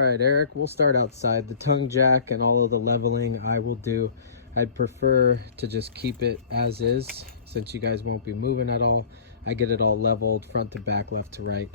All right, Eric, we'll start outside. The tongue jack and all of the leveling I will do. I'd prefer to just keep it as is since you guys won't be moving at all. I get it all leveled front to back, left to right.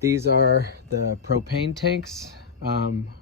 These are the propane tanks.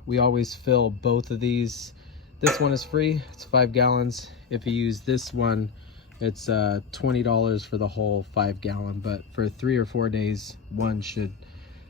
We always fill both of these. This one is free, it's 5 gallons. If you use this one, it's $20 for the whole 5 gallon, but for 3 or 4 days, one should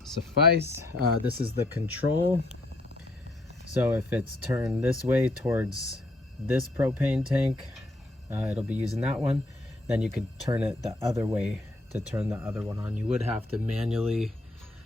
suffice. This is the control. So if it's turned this way towards this propane tank, it'll be using that one. Then you could turn it the other way to turn the other one on. You would have to manually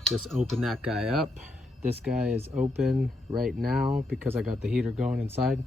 just open that guy up. This guy is open right now because I got the heater going inside.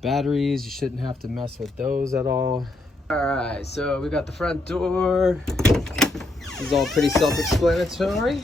Batteries, you shouldn't have to mess with those at all. All right, so we got the front door. This is all pretty self-explanatory.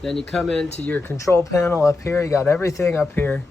Then you come into your control panel up here. You got everything up here.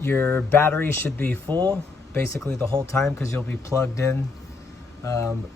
Your battery should be full basically the whole time because you'll be plugged in.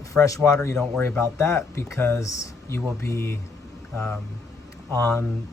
Fresh water, you don't worry about that because you will be on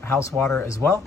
house water as well.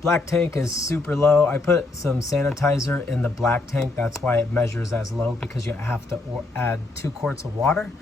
Black tank is super low. I put some sanitizer in the black tank. That's why it measures as low, because you have to add 2 quarts of water.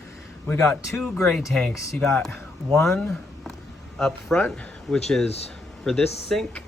We got 2 gray tanks. You got one up front, which is for this sink.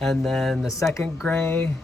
And then the second gray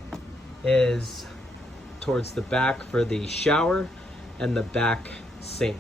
is towards the back for the shower and the back sink.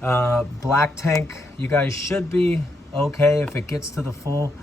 Black tank, you guys should be okay. If it gets to the full,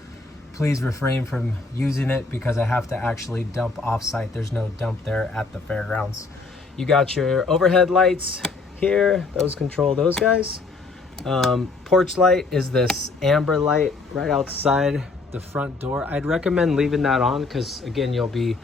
please refrain from using it because I have to actually dump offsite. There's no dump there at the fairgrounds. You got your overhead lights here. Those control those guys. Porch light is this amber light right outside the front door. I'd recommend leaving that on because, again, you'll be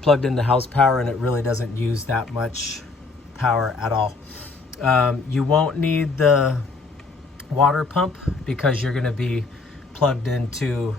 plugged into house power and it really doesn't use that much power at all. You won't need the water pump because you're going to be plugged into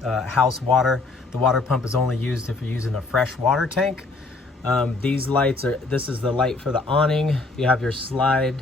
house water. The water pump is only used if you're using a fresh water tank. These lights are, this is the light for the awning. You have your slide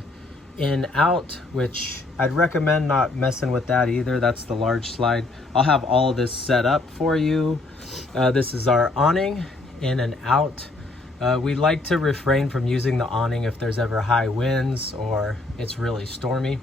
in out, which I'd recommend not messing with that either. That's the large slide. I'll have all of this set up for you. This is our awning in and out. We like to refrain from using the awning if there's ever high winds or it's really stormy.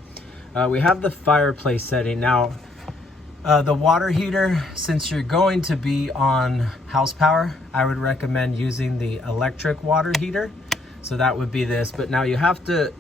We have the fireplace setting. Now, the water heater, since you're going to be on house power, I would recommend using the electric water heater. So that would be this, but now you have to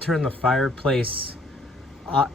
turn the fireplace.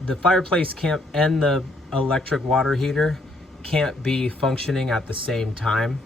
The fireplace can't, and the electric water heater can't be functioning at the same time.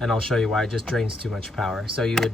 And I'll show you why. It just drains too much power. So you would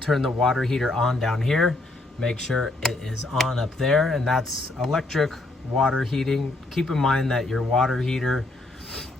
turn the water heater on down here, make sure it is on up there, and that's electric water heating. Keep in mind that your water heater,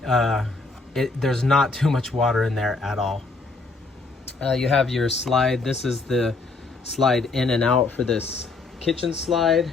there's not too much water in there at all. You have your slide. This is the slide in and out for this kitchen slide.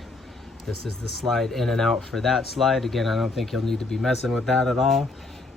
This is the slide in and out for that slide. Again, I don't think you'll need to be messing with that at all.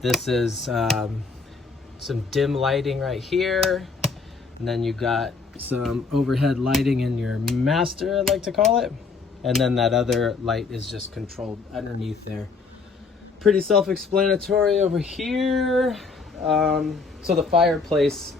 This is some dim lighting right here. And then you got some overhead lighting in your master, I'd like to call it. And then that other light is just controlled underneath there. Pretty self-explanatory over here. So the fireplace,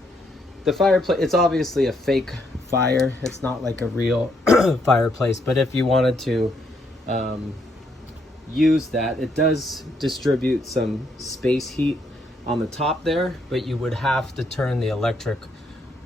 it's obviously a fake fire. It's not like a real fireplace, but if you wanted to use that, it does distribute some space heat on the top there, but you would have to turn the electric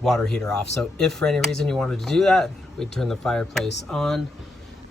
water heater off. So if for any reason you wanted to do that, we'd turn the fireplace on.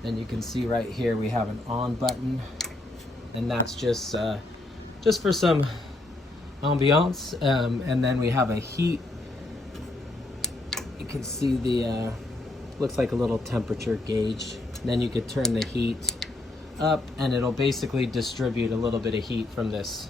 Then you can see right here we have an on button, and that's just for some ambiance. And then we have a heat. You can see the looks like a little temperature gauge. Then you could turn the heat up, and it'll basically distribute a little bit of heat from this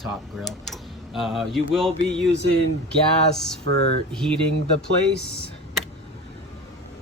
top grill. You will be using gas for heating the place.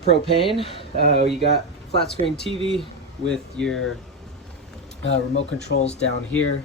Propane. You got flat screen TV with your remote controls down here.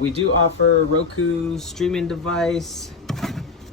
We do offer Roku streaming device.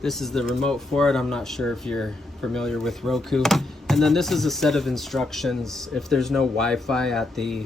This is the remote for it. I'm not sure if you're familiar with Roku. And then this is a set of instructions. If there's no Wi-Fi at the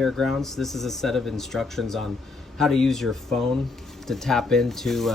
Fairgrounds. This is a set of instructions on how to use your phone to tap into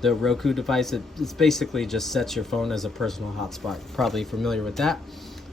the Roku device. It's basically just sets your phone as a personal hotspot. Probably familiar with that.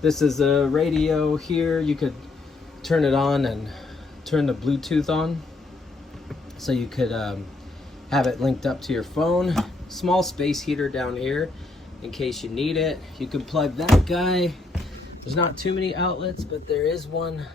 This is a radio here. You could turn it on and turn the Bluetooth on, so you could have it linked up to your phone. Small space heater down here in case you need it. You can plug that guy. There's not too many outlets, but there is one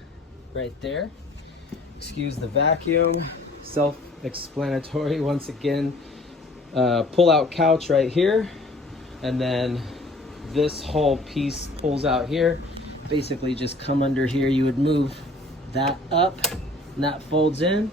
right there. Excuse the vacuum. Self-explanatory once again. Pull-out couch right here, and then this whole piece pulls out here. Basically just come under here. You would move that up and that folds in,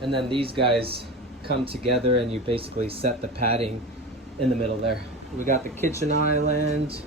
and then these guys come together and you basically set the padding in the middle there. We got the kitchen island,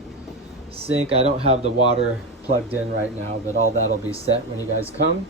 sink. I don't have the water plugged in right now, but all that'll be set when you guys come.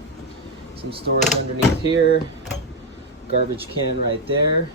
Some storage underneath here, garbage can right there.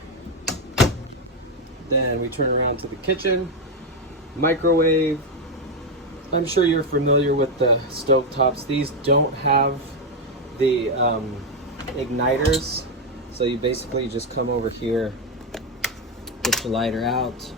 Then we turn around to the kitchen, microwave. I'm sure you're familiar with the stove tops. These don't have the igniters, so you basically just come over here, get your lighter out,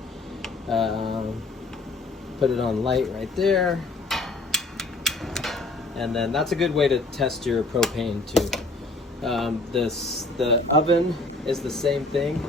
put it on light right there, and then that's a good way to test your propane too. The oven is the same thing.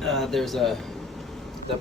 The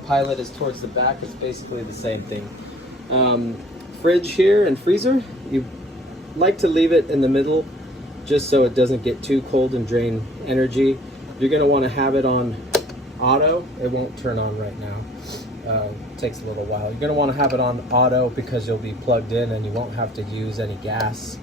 pilot is towards the back. It's basically the same thing. Fridge here and freezer, you like to leave it in the middle just so it doesn't get too cold and drain energy. You're going to want to have it on auto. It won't turn on right now. It takes a little while. You're going to want to have it on auto because you'll be plugged in and you won't have to use any gas.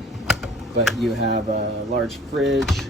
But you have a large fridge,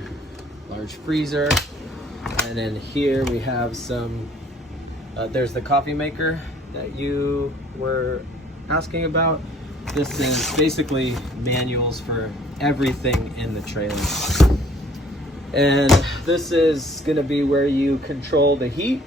large freezer, and then here we have some, there's the coffee maker that you were asking about. This is basically manuals for everything in the trailer. And this is going to be where you control the heat.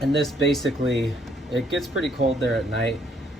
And this basically, it gets pretty cold there at night.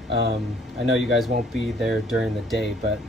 I know you guys won't be there during the day, but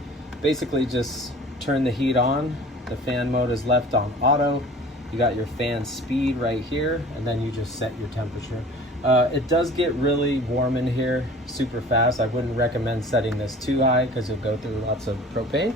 basically just turn the heat on. The fan mode is left on auto. You got your fan speed right here, and then you just set your temperature. It does get really warm in here super fast. I wouldn't recommend setting this too high because you'll go through lots of propane.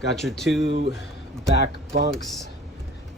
Got your two back bunks.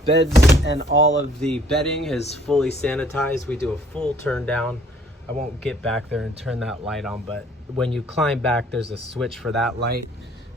Beds and all of the bedding is fully sanitized. We do a full turn down. I won't get back there and turn that light on, but when you climb back, there's a switch for that light.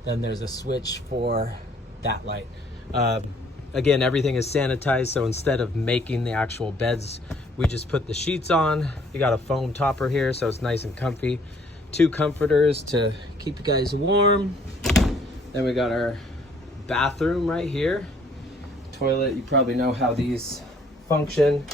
Then there's a switch for that light. Again, everything is sanitized, so instead of making the actual beds, we just put the sheets on. You got a foam topper here, so it's nice and comfy. Two comforters to keep you guys warm. Then we got our bathroom right here. Toilet, you probably know how these function.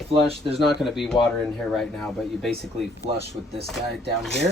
Flush, there's not going to be water in here right now, but you basically flush with this guy down here.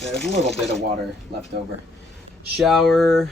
There's a little bit of water left over. Shower,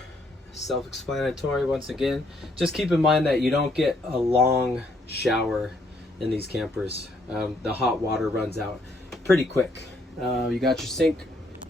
self-explanatory once again. Just keep in mind that you don't get a long shower in these campers. The hot water runs out pretty quick. You got your sink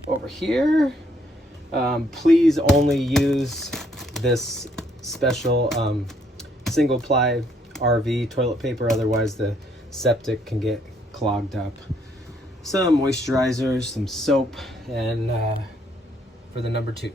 over here. Please only use this special single ply RV toilet paper, otherwise the septic can get clogged up. Some moisturizers, some soap, and for the number 2.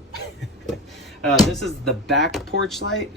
This is the back porch light.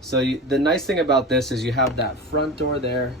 So the nice thing about this is you have that front door there.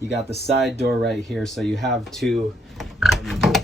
You got the side door right here, so you have two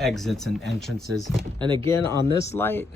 exits and entrances. And again, on this light,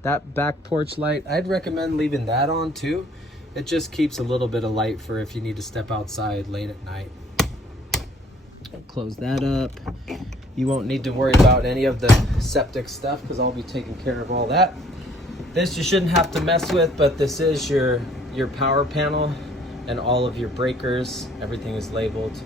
that back porch light, I'd recommend leaving that on too. It just keeps a little bit of light for if you need to step outside late at night. Close that up. You won't need to worry about any of the septic stuff because I'll be taking care of all that. This you shouldn't have to mess with, but this is your power panel and all of your breakers. Everything is labeled.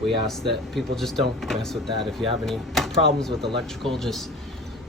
We ask that people just don't mess with that. If you have any problems with electrical, just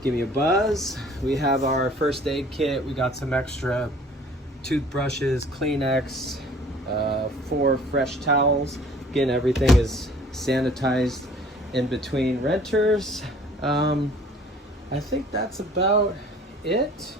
give me a buzz. We have our first aid kit. We got some extra toothbrushes, Kleenex, 4 fresh towels. Again, everything is sanitized in between renters. I think that's about it.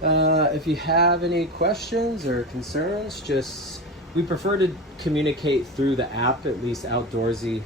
If you have any questions or concerns, we prefer to communicate through the app. At least Outdoorsy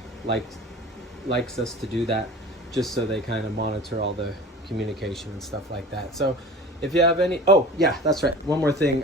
likes us to do that, just so they kind of monitor all the communication and stuff like that. So if you have any, oh yeah, that's right. One more thing.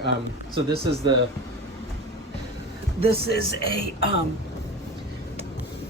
So this is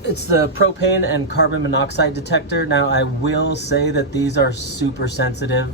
it's the propane and carbon monoxide detector. Now I will say that these are super sensitive.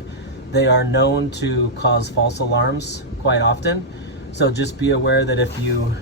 They are known to cause false alarms quite often. So just be aware that if you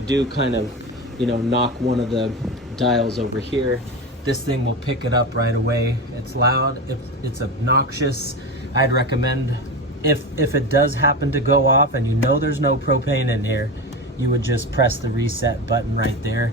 do kind of, knock one of the dials over here, this thing will pick it up right away. It's loud, if it's obnoxious. I'd recommend if it does happen to go off and there's no propane in here, you would just press the reset button right there.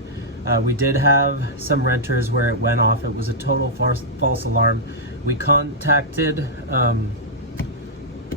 We did have some renters where it went off. It was a total false alarm. We contacted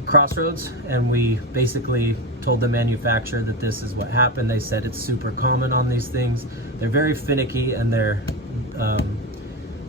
Crossroads and we basically told the manufacturer that this is what happened. They said it's super common on these things. They're very finicky and they're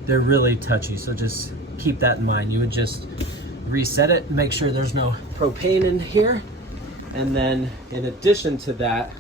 really touchy. So just keep that in mind. You would just reset it, make sure there's no propane in here. And then in addition to that,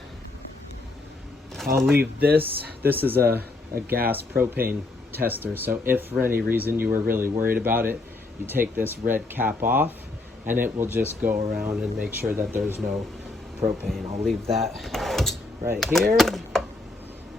I'll leave this. This is a gas propane tester. So if for any reason you were really worried about it, you take this red cap off and it will just go around and make sure that there's no propane. I'll leave that right here.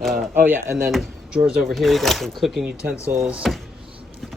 Oh yeah, and then drawers over here, you got some cooking utensils,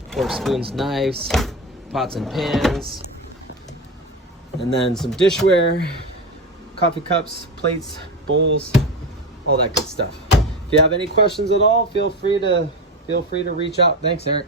forks, spoons, knives, pots and pans, and then some dishware, coffee cups, plates, bowls, all that good stuff. If you have any questions at all, feel free to reach out. Thanks, Eric.